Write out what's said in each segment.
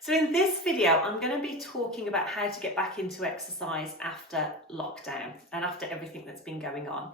So in this video, I'm going to be talking about how to get back into exercise after lockdown and after everything that's been going on.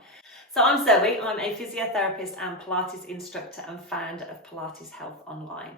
So I'm Zoe, I'm a physiotherapist and Pilates instructor and founder of Pilates Health Online.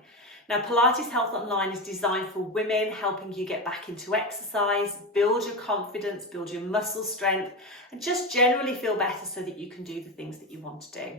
Now, Pilates Health Online is designed for women, helping you get back into exercise, build your confidence, build your muscle strength, and just generally feel better so that you can do the things that you want to do.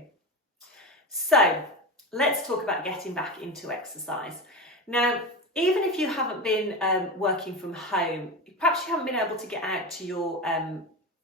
So let's talk about getting back into exercise. Now, even if you haven't been working from home, perhaps you haven't been able to get out to your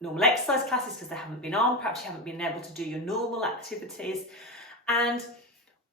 normal exercise classes because they haven't been on, perhaps you haven't been able to do your normal activities. And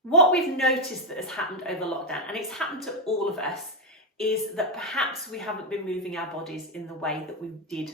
what we've noticed that has happened over lockdown, and it's happened to all of us, is that perhaps we haven't been moving our bodies in the way that we did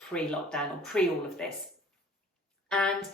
pre-lockdown or pre all of this. And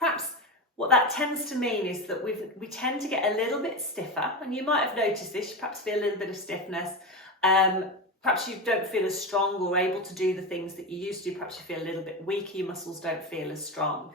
perhaps what that tends to mean is that we tend to get a little bit stiffer, and you might have noticed this, you perhaps feel a little bit of stiffness, perhaps you don't feel as strong or able to do the things that you used to, perhaps you feel a little bit weaker, your muscles don't feel as strong.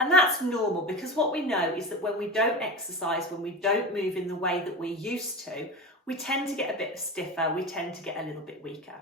And that's normal, because what we know is that when we don't exercise, when we don't move in the way that we're used to, we tend to get a bit stiffer, we tend to get a little bit weaker.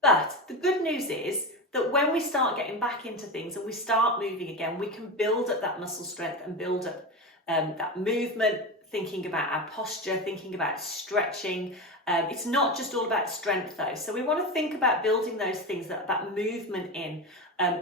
But the good news is that when we start getting back into things and we start moving again, we can build up that muscle strength and build up that movement, thinking about our posture, thinking about stretching. It's not just all about strength though. So we want to think about building those things, that movement in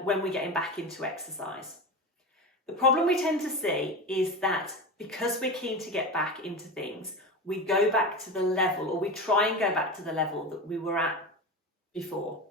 when we're getting back into exercise. The problem we tend to see is that because we're keen to get back into things, we go back to the level, or we try and go back to the level that we were at before.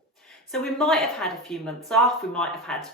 So we might have had a few months off, we might have had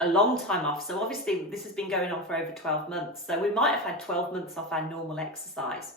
a long time off. So obviously this has been going on for over 12 months. So we might have had 12 months off our normal exercise.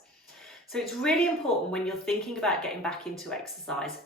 So it's really important when you're thinking about getting back into exercise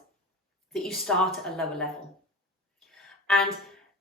that you start at a lower level. And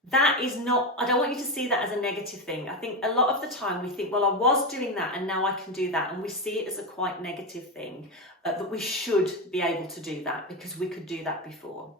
that is not, I don't want you to see that as a negative thing. I think a lot of the time we think, well, I was doing that and now I can do that. And we see it as a quite negative thing, that we should be able to do that because we could do that before.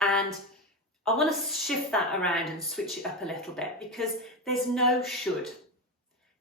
And I want to shift that around and switch it up a little bit, because there's no should.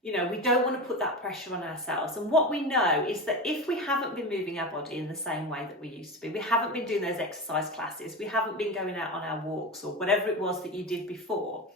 You know, we don't want to put that pressure on ourselves. And what we know is that if we haven't been moving our body in the same way that we used to be, we haven't been doing those exercise classes, we haven't been going out on our walks or whatever it was that you did before,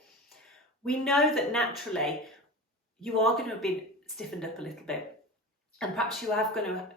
we know that naturally you are going to have been stiffened up a little bit. And perhaps you have got a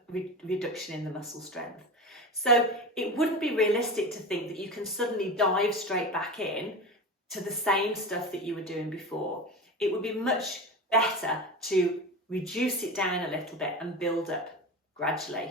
reduction in the muscle strength. So it wouldn't be realistic to think that you can suddenly dive straight back in to the same stuff that you were doing before. It would be much better to reduce it down a little bit and build up gradually.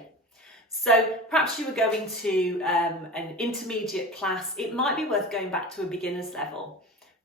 So perhaps you were going to an intermediate class. It might be worth going back to a beginner's level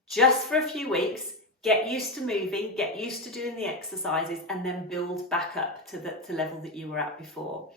just for a few weeks. Get used to moving, get used to doing the exercises, and then build back up to the level that you were at before.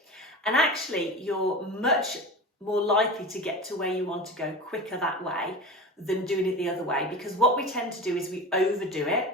And actually, you're much more likely to get to where you want to go quicker that way than doing it the other way. Because what we tend to do is we overdo it,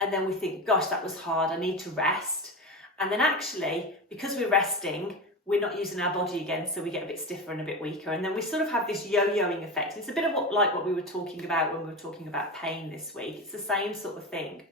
and then we think, gosh, that was hard, I need to rest. And then actually, because we're resting, we're not using our body again, so we get a bit stiffer and a bit weaker. And then we sort of have this yo-yoing effect. It's a bit of like what we were talking about when we were talking about pain this week. It's the same sort of thing.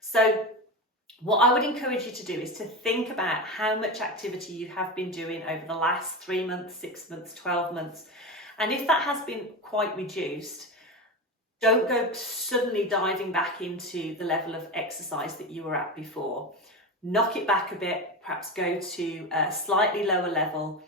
So what I would encourage you to do is to think about how much activity you have been doing over the last 3 months, 6 months, 12 months. And if that has been quite reduced, don't go suddenly diving back into the level of exercise that you were at before. Knock it back a bit, perhaps go to a slightly lower level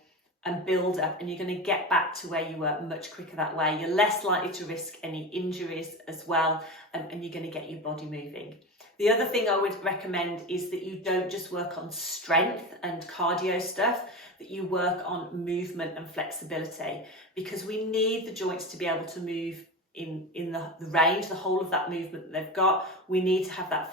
and build up, and you're going to get back to where you were much quicker that way. You're less likely to risk any injuries as well, and you're going to get your body moving. The other thing I would recommend is that you don't just work on strength and cardio stuff, that you work on movement and flexibility, because we need the joints to be able to move in the range, the whole of that movement that they've got. We need to have that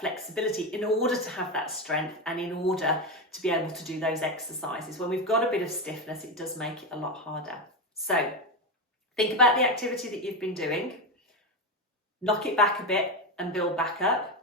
flexibility in order to have that strength and in order to be able to do those exercises. When we've got a bit of stiffness, it does make it a lot harder. So think about the activity that you've been doing, knock it back a bit and build back up.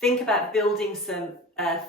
Think about building some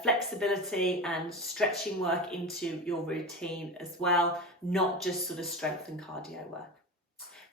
flexibility and stretching work into your routine as well, not just sort of strength and cardio work.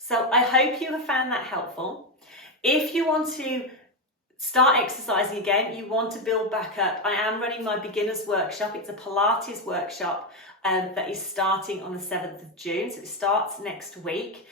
So I hope you have found that helpful. If you want to start exercising again, you want to build back up. I am running my beginners workshop. It's a Pilates workshop that is starting on the 7th of June. So it starts next week.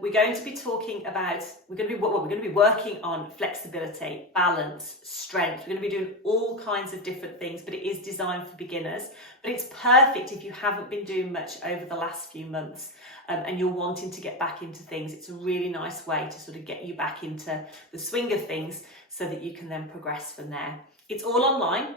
We're going to be talking about, we're going to be working on flexibility, balance, strength. We're going to be doing all kinds of different things, but it is designed for beginners. But it's perfect if you haven't been doing much over the last few months and you're wanting to get back into things. It's a really nice way to sort of get you back into the swing of things so that you can then progress from there. It's all online.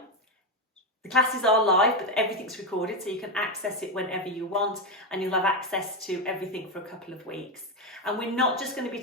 The classes are live, but everything's recorded, so you can access it whenever you want, and you'll have access to everything for a couple of weeks. And we're not just going to be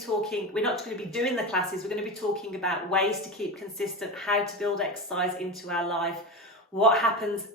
doing the classes, we're going to be talking about ways to keep consistent, how to build exercise into our life, what happens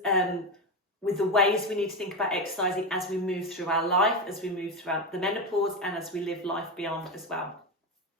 with the ways we need to think about exercising as we move through our life, as we move throughout the menopause, and as we live life beyond as well.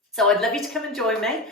So I'd love you to come and join me.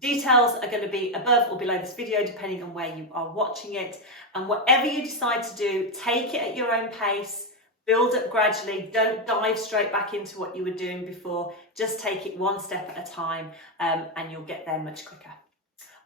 Details are going to be above or below this video, depending on where you are watching it. And whatever you decide to do, take it at your own pace, build up gradually. Don't dive straight back into what you were doing before. Just take it one step at a time, and you'll get there much quicker.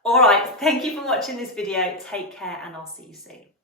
All right, thank you for watching this video. Take care, and I'll see you soon.